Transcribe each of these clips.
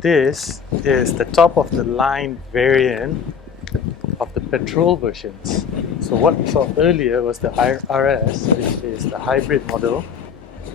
This is the top of the line variant of the petrol versions. So what we saw earlier was the RS, which is the hybrid model,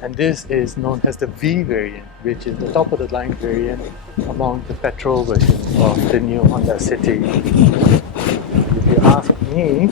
and this is known as the V variant, which is the top of the line variant among the petrol versions of the new Honda City. If you ask me,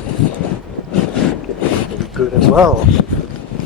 it's pretty good as well.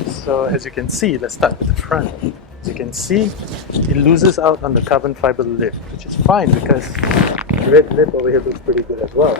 So as you can see, let's start with the front. As you can see, it loses out on the carbon fiber lip, which is fine because the red lip over here looks pretty good as well.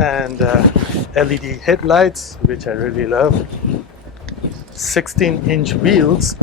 And LED headlights, which I really love. 16-inch wheels.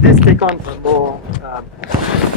These take on a more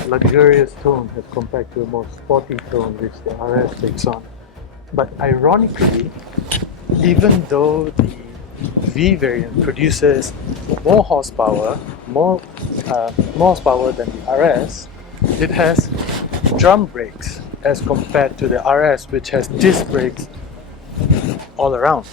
luxurious tone as compared to a more sporty tone which the RS takes on. But ironically, even though the V variant produces more horsepower, more horsepower than the RS, it has drum brakes as compared to the RS, which has disc brakes all around.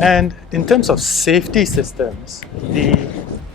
And in terms of safety systems, the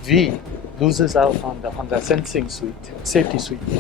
V loses out on the Honda safety suite,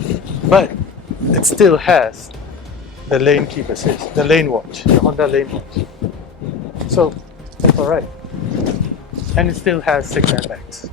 but it still has the lane keep assist, the lane watch, the Honda lane watch. So that's alright. And it still has 6 airbags.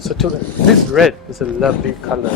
So this red is a lovely color,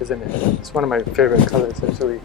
isn't it? It's one of my favorite colors actually.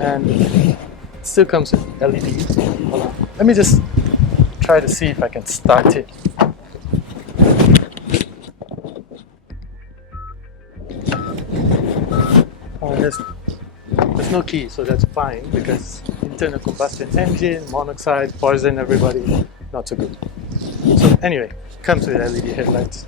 And it still comes with LEDs. Hold on. Let me just try to see if I can start it. There's no key, so that's fine because internal combustion engine, monoxide, poison everybody, not so good. So anyway, comes with LED headlights.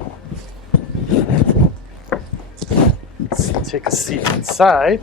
Let's take a seat inside.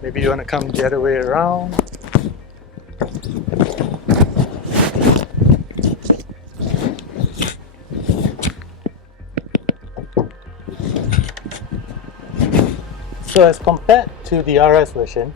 Maybe you want to come the other way around. So as compared to the RS version,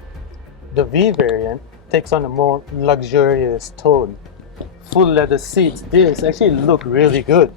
the V variant takes on a more luxurious tone. Full leather seats, these actually look really good.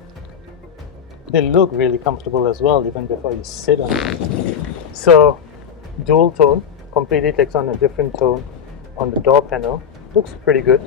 They look really comfortable as well, even before you sit on them. So dual tone completely takes on a different tone on the door panel. Looks pretty good.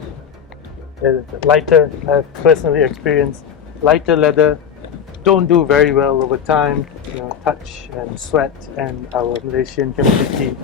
Lighter, I've personally experienced lighter leather don't do very well over time, touch and sweat, and our Malaysian humidity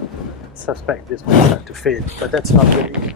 suspect this might start to fade, but that's not really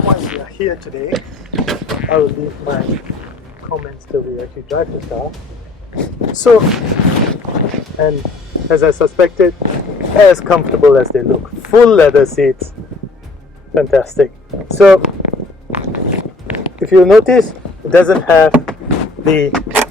why we are here today. I will leave my comments till we actually drive the car. So, and as I suspected, as comfortable as they look. Full leather seats, fantastic. So, if you notice, it doesn't have the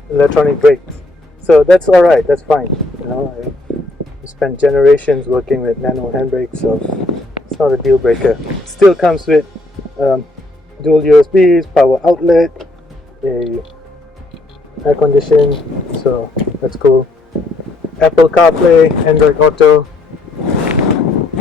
electronic brakes, so that's all right. That's fine. I spent generations working with nano handbrakes, so it's not a deal breaker. Still comes with dual USBs, power outlet, a air condition, so that's cool. Apple CarPlay, Android Auto,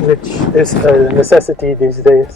which is a necessity these days.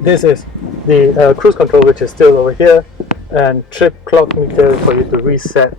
This is the cruise control, which is still over here, and trip clock meter for you to reset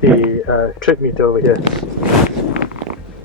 the trip meter over here.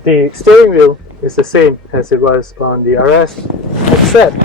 The steering wheel is the same as it was on the RS, except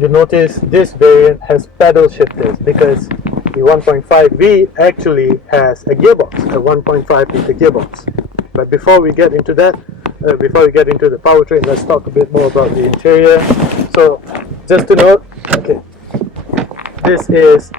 you notice this variant has paddle shifters because the 1.5V actually has a gearbox, a 1.5 liter gearbox. But before we get into that, before we get into the powertrain, let's talk a bit more about the interior. So just to note, okay, this is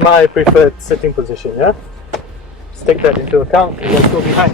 my preferred sitting position, yeah? Let's take that into account and let's go behind.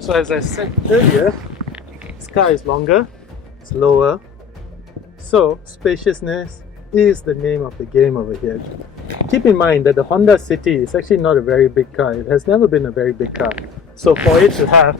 So as I said earlier, this car is longer, it's lower, so spaciousness is the name of the game over here. Keep in mind that the Honda City is actually not a very big car. It has never been a very big car. So for it to have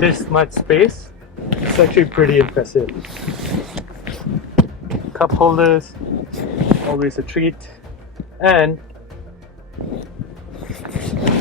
this much space, it's actually pretty impressive. Cup holders, always a treat, and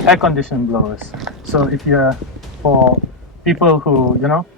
air conditioning blowers. So if you're for people who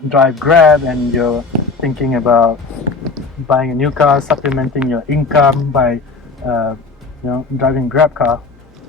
drive Grab and you're thinking about buying a new car, supplementing your income by driving Grab car,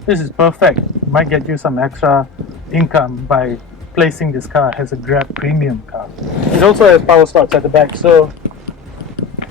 this is perfect. It might get you some extra income by placing this car as a Grab premium car. It also has power slots at the back, so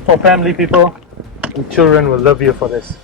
for family people, the children will love you for this.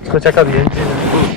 Let's go check out the engine and roof.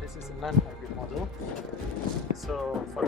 This is a non-hybrid model. So for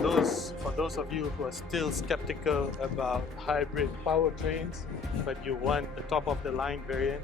those of you who are still skeptical about hybrid powertrains, but you want the top of the line variant,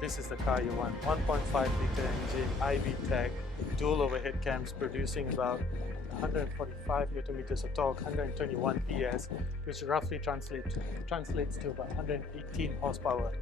this is the car you want. 1.5 liter engine, IV tech, dual overhead cams producing about 145 Newton meters of torque, 121 PS, which roughly translates to about 118 horsepower.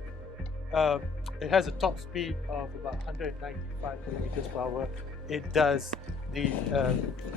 It has a top speed of about 195 kilometers per hour. It does the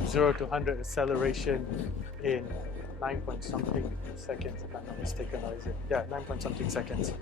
0 to 100 acceleration in 9 point something seconds, if I'm not mistaken, or is it? Yeah, 9 point something seconds.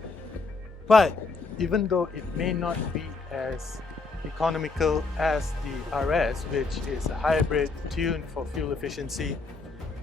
But even though it may not be as economical as the RS, which is a hybrid tuned for fuel efficiency,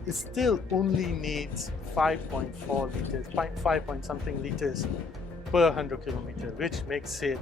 it still only needs 5.4 liters, 5 point something liters per 100 kilometer, which makes it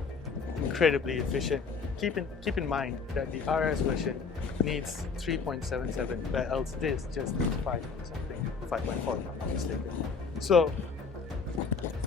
incredibly efficient. Keep in mind that the RS version needs 3.77, where else this just needs 5 something, 5.4 if I'm not mistaken. So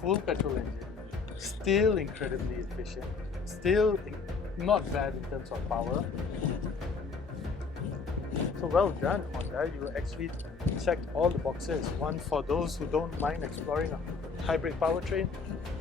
full petrol engine, still incredibly efficient, still not bad in terms of power. So well done, Honda. You actually checked all the boxes. One for those who don't mind exploring a hybrid powertrain,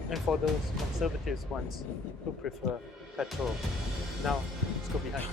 and for those conservative ones who prefer petrol. Now, let's go behind.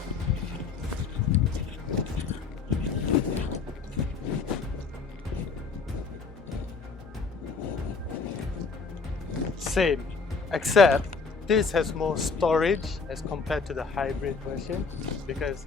Same, except this has more storage as compared to the hybrid version, because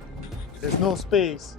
there's no space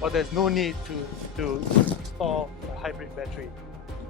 or there's no need to store a hybrid battery.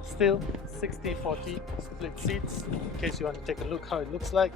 Still 60-40 split seats, in case you want to take a look how it looks like.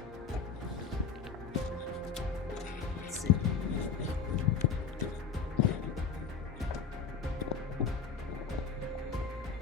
Let's see.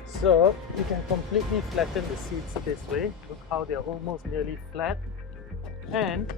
So you can completely flatten the seats this way. Look how they're almost nearly flat. And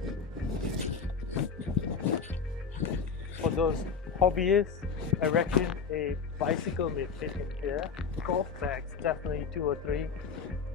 for those hobbyists, I reckon a bicycle may fit in here. Golf bags, definitely 2 or 3.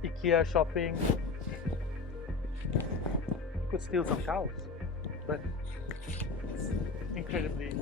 IKEA shopping. Could steal some cows, but it's incredibly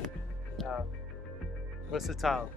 versatile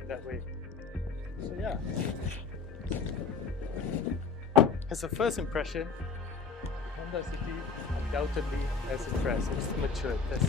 in that way. So yeah, as a first impression, Honda City undoubtedly has impressed. It's matured. That's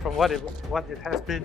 from what it has been.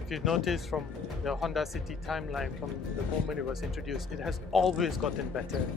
If you notice from the Honda City timeline, from the moment it was introduced, it has always gotten better.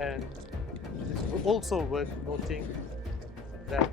And it's also worth noting that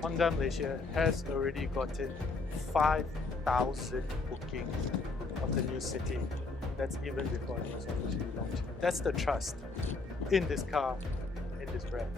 Honda Malaysia has already gotten 5,000 bookings of the new city. That's even before it was officially launched. That's the trust in this car, in this brand.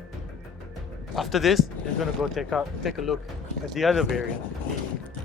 After this, we're going to go take a look at the other variant,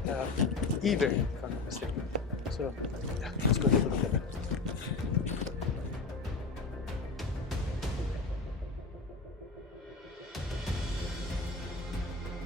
the E variant, if I'm not mistaken. So, yeah, let's go take a look at that.